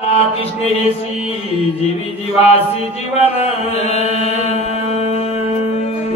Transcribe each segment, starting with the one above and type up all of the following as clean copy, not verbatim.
कृष्णेशी जीवी जीवासी जीवन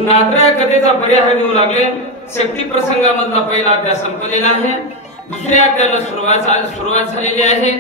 नात्र्या कथेचा पर्याय देऊ लागले. शक्ती प्रसंगामधला पहिला अध्याय संपलेला आहे. दुसऱ्या अध्यायाला सुरुवात झालेली आहे.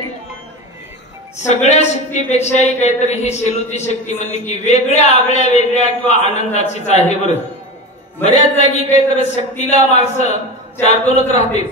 सगळ्या शक्तीपेक्षाही काहीतरी ही शेलूची शक्ती म्हणली की वेगळ्या आगळ्या वेगळ्या किंवा आनंदाचीच आहे. बऱ्याच जागी काहीतरी शक्तीला माणसं चारतोलत राहते,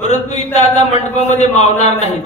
परंतु इथं आता मंडपामध्ये मावणार नाहीत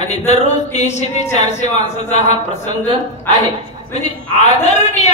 आणि दररोज 300 ते 400 माणसाचा हा प्रसंग आहे. म्हणजे आदरणीय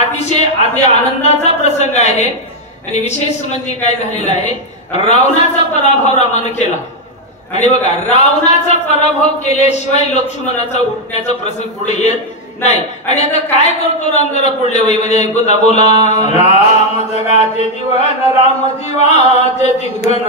अतिशय आनंदाचा प्रसंग आहे. आणि विशेष म्हणजे काय झालेला आहे, रावणाचा पराभव रामाने केला. आणि बघा, रावणाचा पराभव केल्याशिवाय लक्ष्मणाचा उठण्याचा प्रसंग पुढे येत नाही. आणि आता काय करतो राम, जरा पुढल्या वहीमध्ये ऐकूता बोला. राम जगाचे जीवन, राम जीवाचे दिग्घन,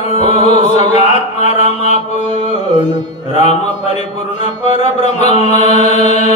सगात्मा राम आपण, राम परिपूर्ण परब्रह्म.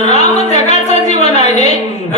राम जगाचा जीवन आहे,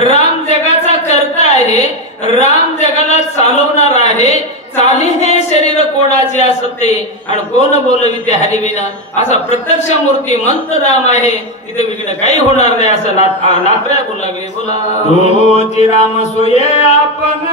राम जगाचा कर्ता आहे, राम जगाला चालवणार आहे. चाली हे शरीर कोणाचे असते आणि कोण बोलवी ते हरिविना, असा प्रत्यक्ष मूर्ती मंत राम आहे. तिथे विघ्न काही होणार नाही असं नात्र्या बोलू लागले. बोला तोची राम सोये आपण,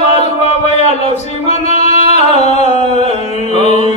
माझुबाबया लक्ष्मण,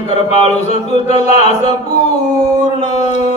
कृपाळू संतुष्टला संपूर्ण.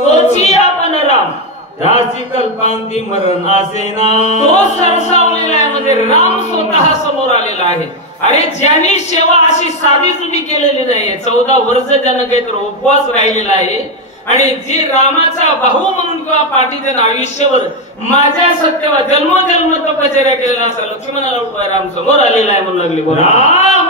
तोची आपण राम, त्याची कल्पांती मरण असेना. तो सरसावलेला आहे. म्हणजे राम स्वतः समोर आलेला आहे. अरे ज्यांनी सेवा अशी साधी सुधी केलेली नाहीये, 14 वर्ष ज्यानं काहीतरी उपवास राहिलेला आहे आणि जे रामाचा भाऊ म्हणून किंवा पाठीजन आयुष्यभर माझ्या सत्यवा जन्मोजन्म तपश्चर्या केलेला असा लक्ष्मणाला उठवाय राम समोर आलेला आहे म्हणून लागले. राम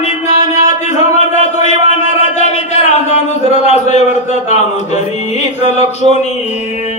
निज्ञानाति समर्थ तोही वानराच्या विचारानुसरला स्वयवर्ततानुचरित लक्षोनी.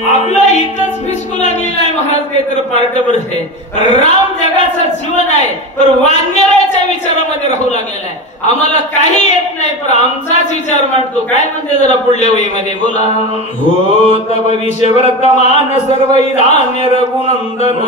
आपलं इथंच फिसकू लागलेला आहे महाराज. काहीतरी पार्टबर आहे. राम जगाचा जीवन आहे, पण वानराच्या विचारामध्ये राहू लागलेला आहे. आम्हाला काही येत नाही, पण आमचाच विचार मांडतो. काय म्हणते जरा पुढल्या वहीमध्ये बोला. भूत भविष्य वर्तमान सर्व धान्य रघुनंदन,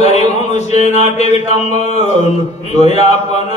जरी मनुष्य नाट्य विटंबन, तोय आपण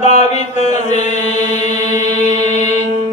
दावित.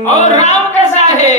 और राम कसा आहे,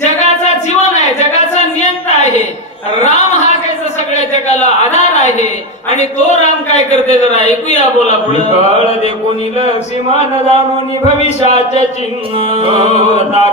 जगाचा जीवन आहे, जगाचा नियंता आहे. राम हा कायचा सगळ्या जगाला आधार आहे. आणि तो राम काय करते जरा ऐकूया. बोला पुढे. कळ दे कोणी लक्ष्मण जाणून भविष्याच्या चिन्ह,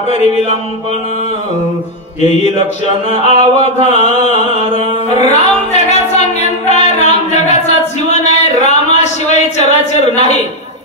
करी विलंबन तेही लक्षण अवधार. राम जगाचा नियंता, राम जगाचा जीवन आहे. रामाशिवाय चराचर नाही.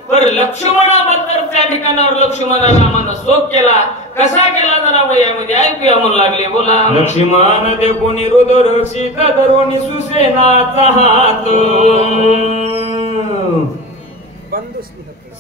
पर लक्ष्मणाबद्दल त्या ठिकाणावर लक्ष्मणा रामानं शोक केला. कसा केला जरा वयामध्ये ऐकूया म्हणू लागले. बोला. लक्ष्मण दे कोणी रुद्रक्षित धरुणी सुसेनाचा हात,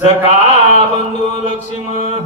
सखा बंधू लक्ष्मण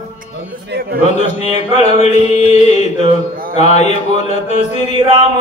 बंधुष्णे कळवळीत, काय बोलत श्रीराम.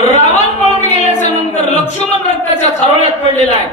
रावण पळून गेल्याच्या नंतर लक्ष्मण रक्ताच्या थरोळ्यात पडलेला आहे.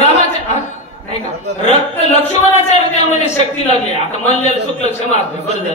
रामाच्या नाही का, रक्त लक्ष्मणाच्या हृदयामध्ये शक्ती लागली. आता म्हणलेलं शुक्ल क्षमा बदल.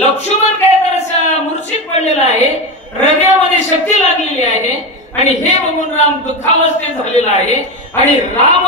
लक्ष्मण काय तर मूर्छित पडलेला आहे, हृदयामध्ये शक्ती लागलेली आहे. आणि हे बघून राम दुःखावस्थेत झालेला आहे. आणि राम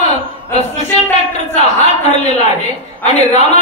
सुषेण डॉक्टरचा हात धरलेला आहे. आणि राम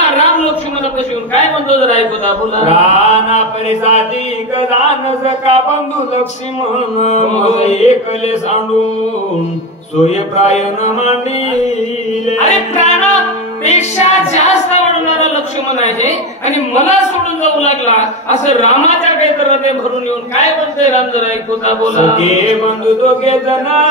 लक्ष्मणापाशी काय म्हणतो जर ऐकूता बोला. राना परिसादी गदान सखा बंधू लक्ष्मण, एकले सांडून सोय प्रायन मांडीले. अरे प्राणापेक्षा जास्त आवडणारा लक्ष्मण आहे आणि मला सोडून जाऊ लागला असं रामाच्या काही तर ते भरून येऊन काय बोलतोय राम जरा ऐकूता बोला. सखे बंधू दोघे जण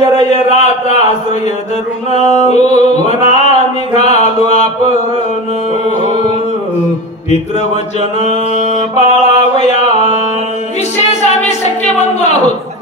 यरयराचा आश्रय धरून मना निघालो आपण, पितृवचन पाळावया. विशेष आम्ही सख्य बंधू आहोत.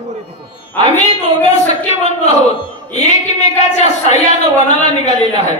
आम्ही दोघं सख्य बंधू आहोत. एकमेकाच्या साह्यानं वनाला निघालेला आहे.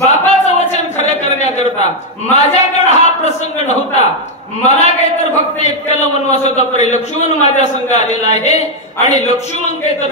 बापाचं वचन खरं करण्याकरता माझ्याकडे हा प्रसंग नव्हता. मला काहीतर फक्त एकट्याला वनवास होता, पर लक्ष्मण माझ्या संघ आलेला आहे. आणि लक्ष्मण काहीतर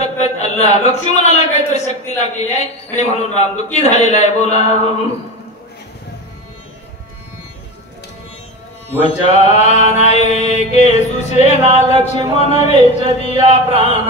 लक्ष्मणाला काहीतरी शक्ती लागली आहे आणि म्हणून राम दुःखी झालेला आहे. बोला. वचन ऐके सुसेना लक्ष्मण वेचदिया प्राण,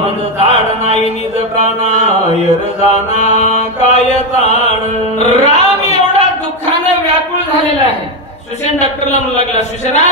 मन झाड नाही निज प्राणा यर जाना काय ताण. राम एवढा दुःखाने व्याकुळ झालेला आहे. सुषेण डॉक्टरला म्हणू लागला, सुषेणा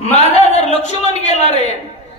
माझा जर लक्ष्मण गेला रे,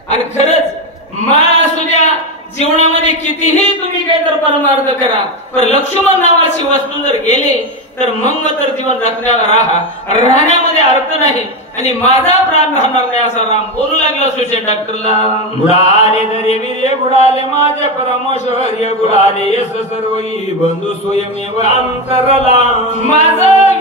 आणि खरंच मा असू द्या जीवनामध्ये कितीही तुम्ही काही तर परमार्थ करा, पण लक्ष्मण नावाची वस्तू जर गेले तर मग तर जीवन राहण्यामध्ये अर्थ नाही आणि माझा प्राण राहणार नाही असा राम बोलू लागला सुषेण डॉक्टरला. बुडाले दरे वीर्य बुडाले माझे परमेश्वर बुडाले यश सर्वई बंधू स्वयमेव अंतरला. माझं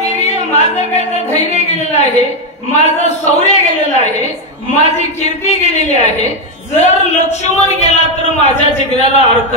वीर्य माझं काय तर धैर्य गेलेलं आहे, माझं शौर्य गेलेलं आहे, माझी कीर्ती गेलेली आहे. जर लक्ष्मण गेला तर माझ्या जगण्याला अर्थ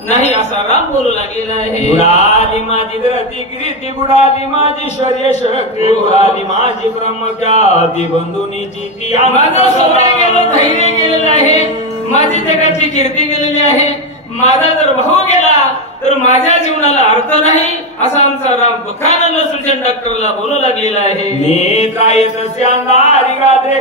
नाही असा राम बोलू लागलेला आहे. बुडाली माझी धरती कीर्ती बुडाली माझी शौर्य शक्ती बुडाली माझी ब्रह्मख्याती बंधुनीची ती. माझं शौर्य गेलं, धैर्य गेलेलं आहे, माझी जगाची कीर्ती गेलेली आहे. माझा जर भाऊ गेला तर माझ्या जीवनाला अर्थ नाही असा आमचा राम दुःखानं सुषेण डॉक्टरला बोलू लागलेला आहे. नेत्रायत स्यांदारी गात्रे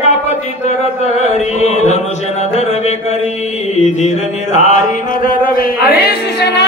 कापती तरतरी धनुष्य न धरवे करी धीर निर्हारी न धरवे. अरे सुषेणा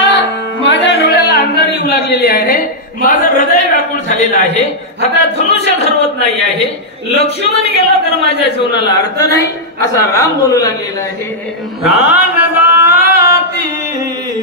माझ्या डोळ्याला अंधार येऊ लागलेली आहे, माझं हृदय व्याकुळ झालेलं आहे, हातात धनुष्य धरवत नाही आहे. लक्ष्मण गेला तर माझ्या जीवनाला अर्थ नाही असा राम बोलू लागलेला आहे. प्राण जाती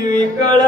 विकळ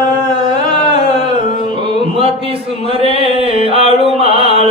मती स्मरे आळूमाळ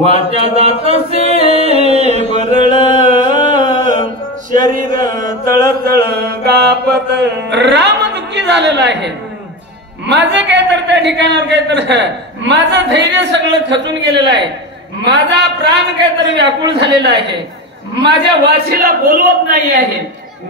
वाचा जातसे परळ शरीर तळतळ गापत. राम दुःखी झालेला आहे. माझं काय तर त्या ठिकाणावर काय तर माझं धैर्य सगळं खचून गेलेलं आहे, माझा प्राण काय तर व्याकुळ झालेला आहे, माझ्या वाचीला बोलवत नाही आहे,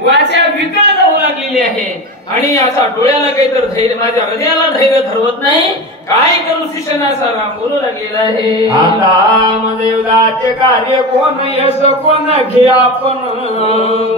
वाचा विकळ जाऊ लागलेली आहे आणि असा डोळ्याला काही तर धैर्य, माझ्या हृदयाला धैर्य धरवत नाही. काय करू सुषेण असा राम बोलू लागलेला आहे. आता देवदाचे कार्य कोण यश कोण घे आपण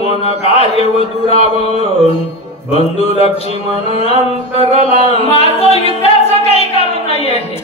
कोण कार्य वधुरावण बंधू लक्ष्मण अंतरला. माझं युद्धाचं काही कारण नाही आहे,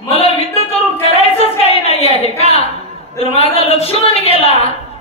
मला युद्ध करून करायचंच काही नाही आहे का? तर माझा लक्ष्मण गेला,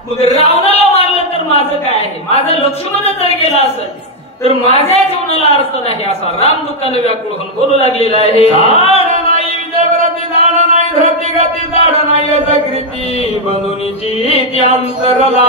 मग रावणाला मारलं तर माझं काय आहे? माझं लक्ष्मण जर गेला असेल तर माझ्या जीवनाला अर्थ नाही असा राम दुःखाने व्याकुळ होऊन बोलू लागलेला आहे. झाड नाही विजयव्रती झाड नाही धरती गती झाड नाही कृती बंधुनीची ती अंतरला.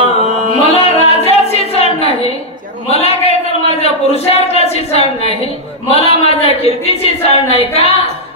मला राजाची चाड नाही, मला काय तर माझ्या पुरुषार्थाची चाड नाही, मला माझ्या कीर्तीची चाड नाही का?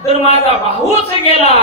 तर माझा भाऊच गेला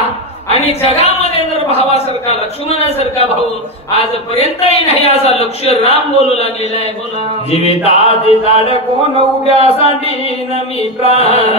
आणि जगामध्ये जर भावासारखा लक्ष्मणासारखा भाऊ आजपर्यंतही नाही असा लक्ष राम बोलू लागलेला आहे. बोला जीविताचे झाड कोण उभ्या साठी मी प्राण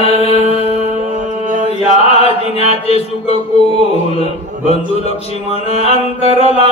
या जिन्याचे सुख कोण बंधू लक्ष्मण अंतरला.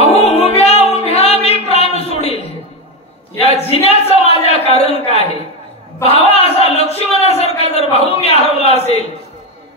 अहो उभ्या उभ्या मी प्राण सोडील, या जिन्याचं माझ्या कारण काय आहे? भावा असा लक्ष्मणासारखा जर भाऊ मी हरवला असेल,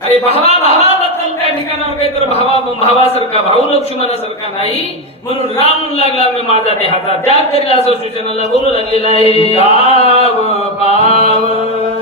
अरे भावाबद्दल त्या ठिकाणावर काही तर भावासारखा भाऊ लक्ष्मणासारखा नाही, म्हणून राम म्हणू लागला मी माझा देहाचा त्याग करेल असं सूचनाला बोलू लागलेला आहे. गाव पाव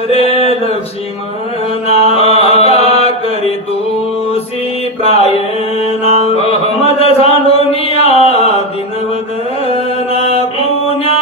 रे लक्ष्मणा करी तुसी प्रायना मद झांडोनिया दिनवदना पुण्या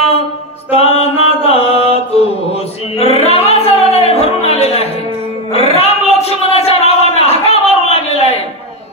स्थाना दातोसी. रामाचा हृदय भरून आलेला आहे. राम लक्ष्मणाच्या नावाने हाका मारू लागलेला आहे.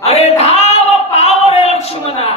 अरे धाव पाव रे लक्ष्मणा,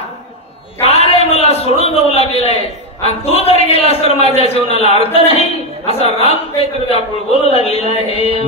का रे मला सोडून जाऊ लागलेला आहे आणि तू जर गेलास तर माझ्या जीवनाला अर्थ नाही असा राम काहीतरी व्याकुळ बोलू लागलेला आहे.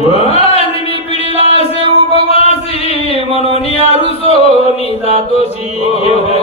मी पिढीला असे उपवासी म्हणून आरुसोनी जातोशी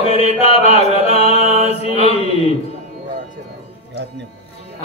करेता भागदासी.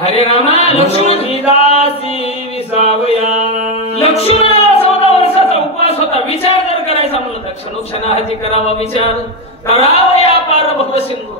अरे रामा लक्ष्मण दासी विसावया. लक्ष्मणाला 14 वर्षाचा उपवास होता. विचार जर करायचा म्हणलं तर क्षणोक्षणाची करावा विचार, करावा या पार भवसिंधू.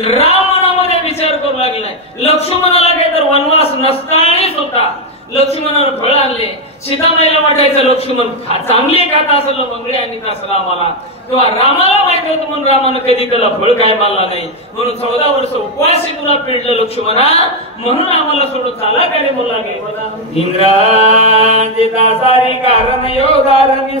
राम मनामध्ये विचार करू लागलाय. लक्ष्मणाला काही तर वनवास नसतानीच होता. लक्ष्मणानं फळ आणले. सीतामाईला वाटायचं लक्ष्मण चांगली खात असेल बंगडी आणि असेल आम्हाला, किंवा रामाला माहित होतं म्हणून रामानं कधी त्याला फळ काय मानला नाही. म्हणून 14 वर्ष उपवासी तुला पिडलं लक्ष्मणा, म्हणून आम्हाला सोडून चाला काय बोलला गे बघा. इंद्राजिता सारी कारण योगारणी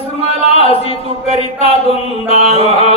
सुमलासी तू करिता धुंदा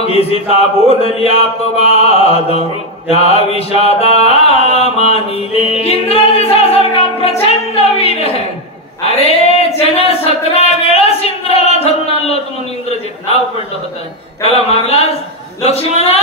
ही सीता बोलली अपवाद त्या विषादा मानिले. इंद्राजिसासारखा प्रचंड वीर आहे. अरे जन 17 वेळेस इंद्राला सीतेला धरून आणलं होतं म्हणून इंद्रजित नाव पडलं होतं. त्याला मारलास लक्ष्मणा,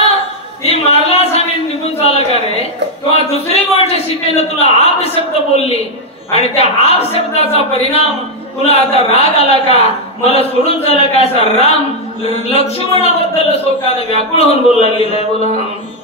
ती मारलास आणि निघून चालला का रे? किंवा दुसरी गोष्ट सीतेनं तुला आप शब्द बोलली आणि त्या आप शब्दाचा परिणाम तुला आता राग आला का, मला सोडून झाला का, असा राम लक्ष्मणाबद्दल शोकाने व्याकुळ होऊन बोलू लागलेला आहे. बोला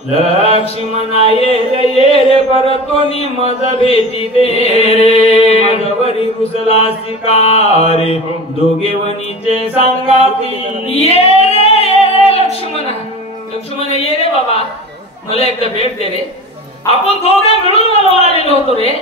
लक्ष्मणा ये रे परतोनी मज भेटी दे रे, मजवरी रुसला शिकारे दोघे वनीचे सांगाती. ये रे लक्ष्मणा, लक्ष्मण ये रे बाबा, मला एकदा भेट दे रे. आपण दोघे मिळून मला आलेलो होतो रे,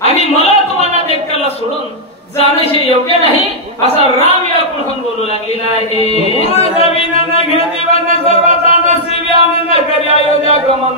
आणि मला तुम्हाला एकट्याला सोडून जाणे हे योग्य नाही, असा राम व्याकुळ होऊन बोलू लागलेला आहे.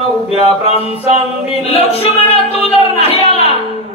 उभ्या प्राण सांगी लक्ष्मणा, तू जर नाही आला,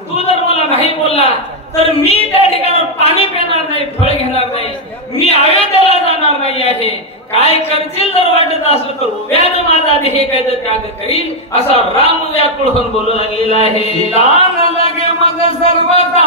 तू जर मला नाही बोलला तर मी त्या ठिकाणावर पाणी पिणार नाही, फळ घेणार नाही, मी अयोध्येला जाणार नाही आहे. काय करशील जर वाटत असलं तर उभ्यानं माझा हे काय तर त्याग करील, असा राम व्याकुळ होऊन बोलू लागलेला आहे. दान लगे मग सर्वता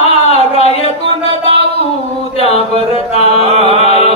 गाय तोंड दाऊ त्या भरता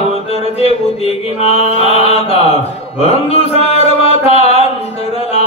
उतर देऊ दिगी माता बंधू सर्वथा अंतरला.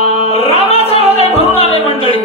रामाचा हृदय भरून आले मंडळी.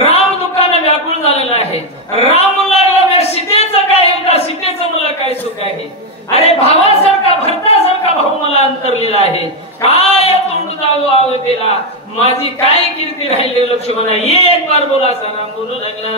राम दुःखाने व्याकुळ झालेला आहे. राम लागला सीतेचं काय का सीतेचं मला काय सुख आहे. अरे भावासारखा भरतासारखा भाऊ मला अंतरलेला आहे. काय तोंड जाऊ अयोध्येला, माझी काय कीर्ती राहिली लक्ष्मणा, ये एक बार बोला. असा राम बोलू लागला.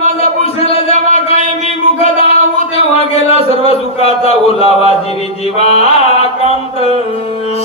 माझा पुरुषाला जेव्हा काय मी मुख दाऊ तेव्हा गेला सर्व सुखाचा ओलावा जीवी जीवाकांत.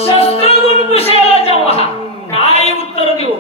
शस्त्रगुण पुषायला जेव्हा काय उत्तर देऊ,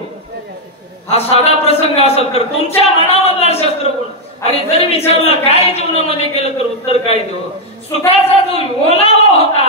हा साधा प्रसंग असेल तर तुमच्या मनामधला शस्त्रगुण. आणि जर विचारलं काय जीवनामध्ये केलं तर उत्तर काय देऊ. सुखाचा जो ओलावा होता,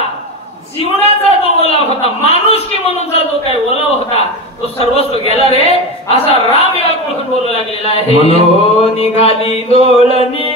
जीवनाचा जो ओलावा होता, माणुसकी म्हणूनचा जो काय ओलावा होता, तो सर्वस्व गेला रे, असा राम व्याकुळ बोलू लागलेला आहे. मनो निघाली डोळणी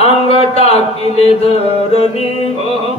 अंग टाकिले धरणी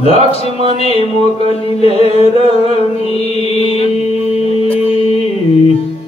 लक्ष्मणे मोकलिले रणी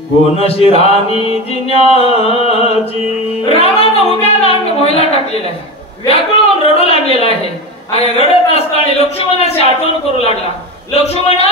कोण शिराणी जिन्याची. रामानं उभ्यानं अंग भोयला टाकलेला आहे, व्याकुळ होऊन रडू लागलेला आहे. आणि रडत असताना लक्ष्मणाची आठवण करू लागला. लक्ष्मणा,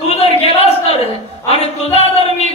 तू जर गेलास तर आणि तुझा जर मी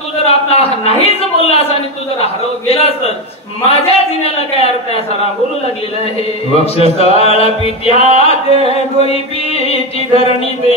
तू जर आपला नाहीच बोललास आणि तू जर हरव गेलास तर माझ्या जिन्याला काय अर्थ आहे, असा राम बोलू लागलेला आहे. वक्षस्थळ पित्यात डोई पीठी धरणी दे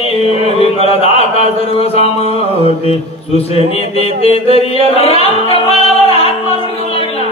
विकळ दाता सर्व सामर्थ्य सुसेने देते दर्या. राम कपाळावर हात मारून घेऊ लागला.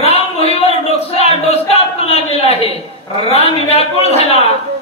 राम भुईवर डोसका आपटू लागलेला आहे. राम व्याकुळ झाला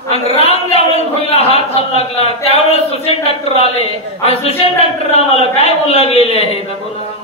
आणि राम ज्यावेळेस भुईला हात हात लागला त्यावेळेस सुसेन डॉक्टर आले आणि सुसेन डॉक्टर रामाला काय बोलू लागलेले आहे.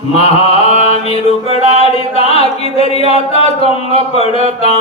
महामेरू कडाडीता की दर्याचा स्तंभ पडता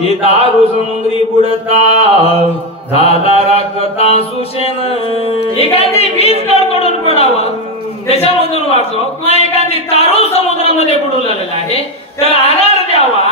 ही दारू समुद्री बुडता झाला राखता सुसेन. एखादी वीज कडकडून पडावं त्याच्यामधून वाचो किंवा एखादी तारू समुद्रामध्ये बुडून आलेला आहे तर आधार द्यावा,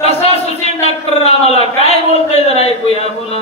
तसा सुसेन डॉक्टर रामाला काय बोलतोय जरा ऐकूया. बोला.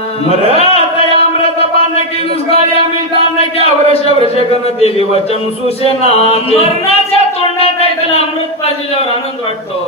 अमृत पान की दुष्काळी आम्ही दान घ्या वर्ष वर्ष कन देवी वचन सुसेना. मरणाच्या तोंडात आहे त्याला अमृत पाजल्यावर आनंद वाटतो,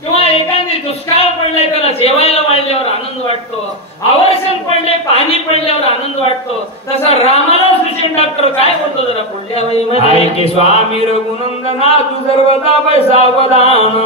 किंवा एखादी दुष्काळ पडलाय त्याला जेवायला वाढल्यावर आनंद वाटतो, आवर्षण पडले पाणी पडल्यावर आनंद वाटतो, तसा रामाला सुसेन डॉक्टर काय बोलतो जरा पुढल्या वेळी. की स्वामी रघुनंदना तू सर्वदा सावधान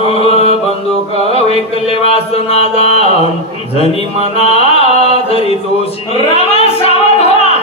बंदूक वैकल्य वासना जाण जनी मना धरी दोषी. रामा सावध व्हा.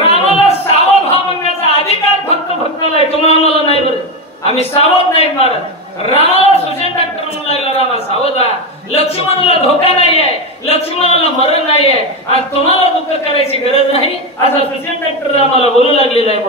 रामाला सावध व्हा म्हणण्याचा अधिकार फक्त भक्ताला आहे, तुम्हाला नाही. बरं आम्ही सावध नाही महाराज. रामाला सुसेन डॉक्टर म्हणून लागला रामा सावध व्हा. लक्ष्मणाला धोका नाही आहे, लक्ष्मणाला मरण नाही आहे आणि तुम्हाला दुःख करायची गरज नाही, असा सुसेन डॉक्टर रामाला बोलू लागलेला आहे.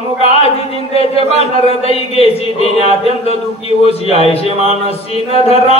मुखाजी जिंदेचे बांधर दही घेशी तिने अत्यंत दुःखी होशी आयशे मानसी न धरा.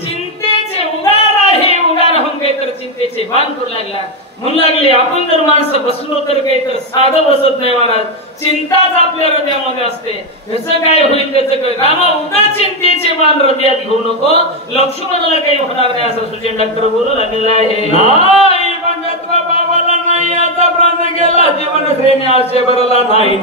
चिंतेचे उगार आहे, उगार होऊन काहीतर चिंतेचे बाण करू लागला. म्हणू लागले आपण जर माणसं बसलो तर काही तर साधं बसत नाही महाराज, चिंताच आपल्या हृदयामध्ये असते. त्याचं काय होईल त्याचं काय. रामा उगा चिंतेचे बाण हृदयात घेऊ नको, लक्ष्मणाला काही होणार नाही असं सुसेन डॉक्टर बोलू लागलेला आहे. नाही बंधत्व बाबाला नाही आता प्राण गेला जीवन श्रेणी आशे भरला नाही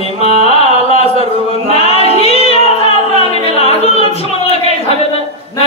मला सर्व नाही आता प्राण गेला. अजून लक्ष्मणाला काही झालं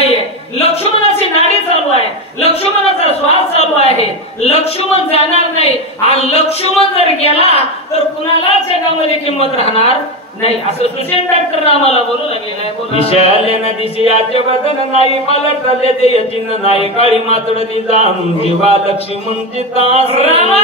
नाहीये. लक्ष्मणाची नाडी चालू आहे, लक्ष्मणाचा श्वास चालू आहे. लक्ष्मण जाणार नाही, आणि लक्ष्मण जर गेला तर कुणालाच जगामध्ये किंमत राहणार नाही, असं सुशील डॉक्टर रामाला बोलू लागलेलं आहे. विशाल्य नदीची याचे वदन नाही, पलटले ते यतीन नाही, काळी मातडती जाणून जीवा लक्ष्मण चित्तास. रामा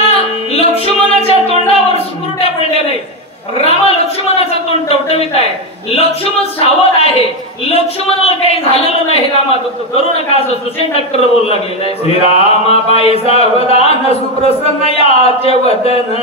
लक्ष्मणाच्या तोंडावर सुकुरट्या पडल्या नाही. रामा लक्ष्मणाचं तोंड टवटवीत आहे, लक्ष्मण सावध आहे, लक्ष्मणाला काही झालेलं नाही. रामा दुःख करू नका, असं सुशील डॉक्टर बोलू लागलेलं आहे. श्रीरामा पाय सावधान सुप्रसन्न याचे वदन,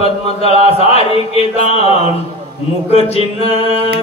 पद्मदळा सारिके दान मुख चिन्ह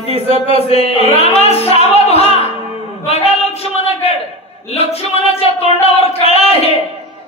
दिसत असे. रामा सावध व्हा, बघा लक्ष्मणाकडे. लक्ष्मणाच्या तोंडावर कळा आहे,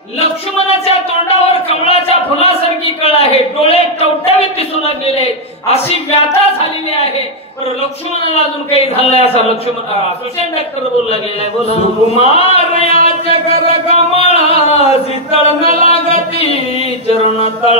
लक्ष्मणाच्या तोंडावर कमळाच्या फुलासारखी कळा आहे, डोळे टवटवीत दिसू लागलेले, अशी व्याथा झालेली आहे. पण लक्ष्मणाला अजून काही झालं नाही, असा लक्ष्मण सुशील डॉक्टर बोलू लागलेला आहे. बोला. सुकुमार याचे कर कमळा शीतळ न लागती, चरण तळ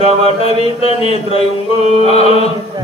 टवटवीत नेत्रयुंग,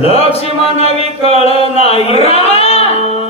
लक्ष्मण विकळ नाही.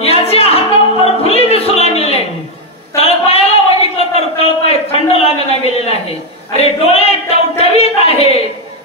याच्या हातावर फुली दिसू लागलेले, तळपायाला बघितलं तर तळपाय थंड लागणं गेलेला आहे. अरे डोळे टवटवीत आहे,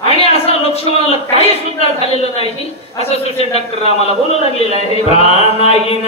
आणि असं लक्ष्मणाला काही सुद्धा झालेलं नाही, असं सुशील डॉक्टर रामाला बोलू लागलेलं आहे. प्राणाहीन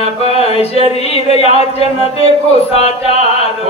शरीर याचे न देखो साचार,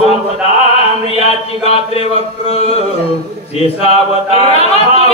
सावधान याची गात्रे वक्र ते सावधान.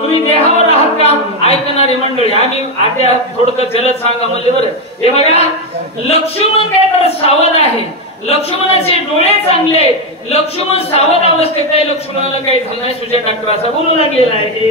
तुम्ही देहावर आहात का ऐकणारी मंडळी? आम्ही आता थोडं जलद सांगा म्हणले बरं. हे बघा, लक्ष्मण काय तर सावध आहे, लक्ष्मणाचे डोळे चांगले, लक्ष्मण सावध अवस्थेत आहे, लक्ष्मणाला काही झालं नाही, सुशील डॉक्टर असं बोलू लागलेला आहे.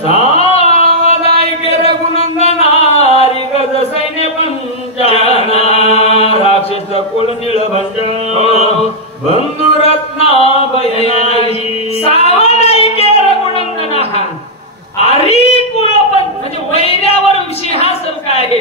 सावध ऐके रघुनंदनारी गज सैन्य पंचाना, राक्षस कुळ निळभंज बंधुरत्ना बयनाई. सावध ऐके रघुनंदना, आरी कुळपण म्हणजे वैर्यावर सिंहासारखं आहे.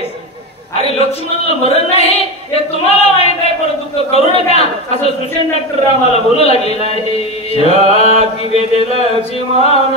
अरे लक्ष्मणाला मरण नाही हे तुम्हाला माहित आहे, पण दुःख करू नका, असं सुशील डॉक्टर रामाला बोलू लागलेलं आहे. शकी वेदे लक्ष्मण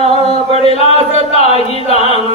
पडेला सताही जाण,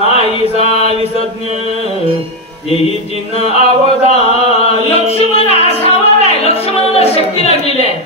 नाही साविसज्ञ येही चिन्ह अवधान. लक्ष्मण असावध आहे, लक्ष्मणाला शक्ती लागलेली आहे,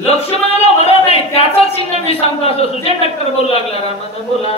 लक्ष्मणाला मरण आहे, त्याचा चिन्ह मी सांगतो, असं सुशील डॉक्टर बोलू लागला. रामाला बोला.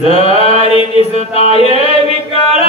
जरी दिसताय विकळ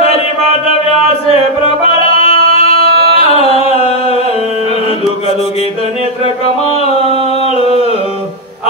तरी बाट व्यासे प्रबळ, दुःख दुखित नेत्र कमाळ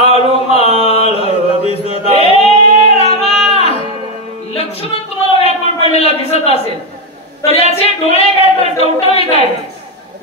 आळू माळ दिसत आहे. रामा लक्ष्मण तुम्हाला व्याकुळ पडलेला दिसत असेल तर याचे डोळे काय तर टवटवीत आहेत,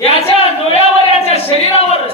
याच्या डोळ्यावर याच्या शरीरावर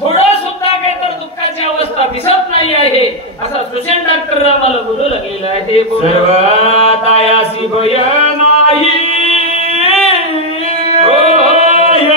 थोडं सुद्धा काही तर दुःखाची अवस्था दिसत नाही आहे, असा सुशील डॉक्टर रामाला बोलू लागलेला आहे. सर्वतायासी भय नाही,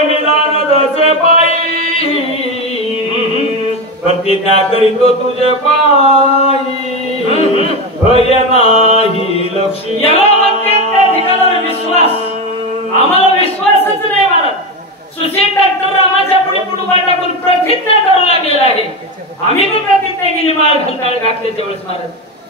विधान दसे पायी प्रतिज्ञा करीतो तुझे पायी, भय नाही लक्ष्मी. याला म्हणते त्या ठिकाणावर विश्वास, आम्हाला विश्वासच नाही महाराज. सुशील डॉक्टर रामाच्या पुढे पुढे टाकून प्रतिज्ञा करू लागलेला आहे. आम्ही पण प्रतिज्ञा केली माळ घातल्याच्या वेळेस महाराज.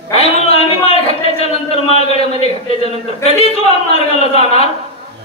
काय म्हणलो, आम्ही माळ घातल्याच्या नंतर माळगड्यामध्ये घातल्याच्या नंतर कधीच मार्गाला जाणार,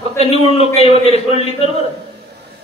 फक्त निवडणूक काही वगैरे सोडली तर बरं.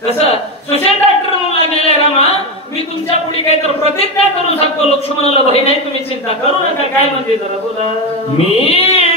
तसं सुशील डॉक्टर म्हणू लागलेला आहे, रामा मी तुमच्या पुढे काही तर प्रतिज्ञा करू शकतो, लक्ष्मणाला भय नाही, तुम्ही चिंता करू नका. काय म्हणते जरा बोला. मी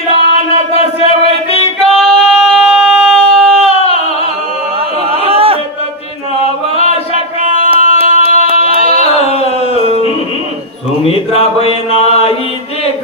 दान तसे वैदिका सुमित्रा भय नाही देख,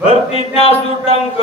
प्रतिज्ञा सुटंक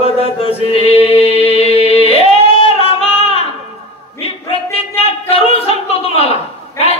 वदतसे. रामा मी प्रतिज्ञा करू सांगतो तुम्हाला, काय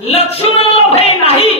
लक्ष्मणाला भय नाही,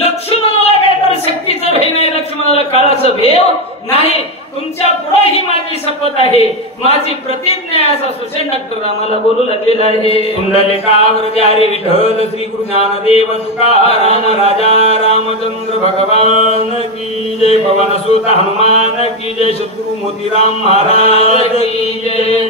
लक्ष्मणाला काय तर शक्तीचं भय नाही, लक्ष्मणाला काळाचं भेव नाही. तुमच्या पुढे ही माझी शपथ आहे, माझी प्रतिज्ञा आहे, असा सुशील डॉक्टर रामाला बोलू लागलेला आहे. कुंडलिकावर जारी विठ्ठल श्री गुरु ज्ञानदेव तुकाराम राजा रामचंद्र भगवान की जय, पवन सुत हनुमान की जय, सद्गुरु मोतीराम महाराज की जय.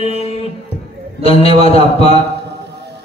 धन्यवाद आप्पा,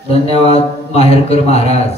धन्यवाद माहेरकर महाराज.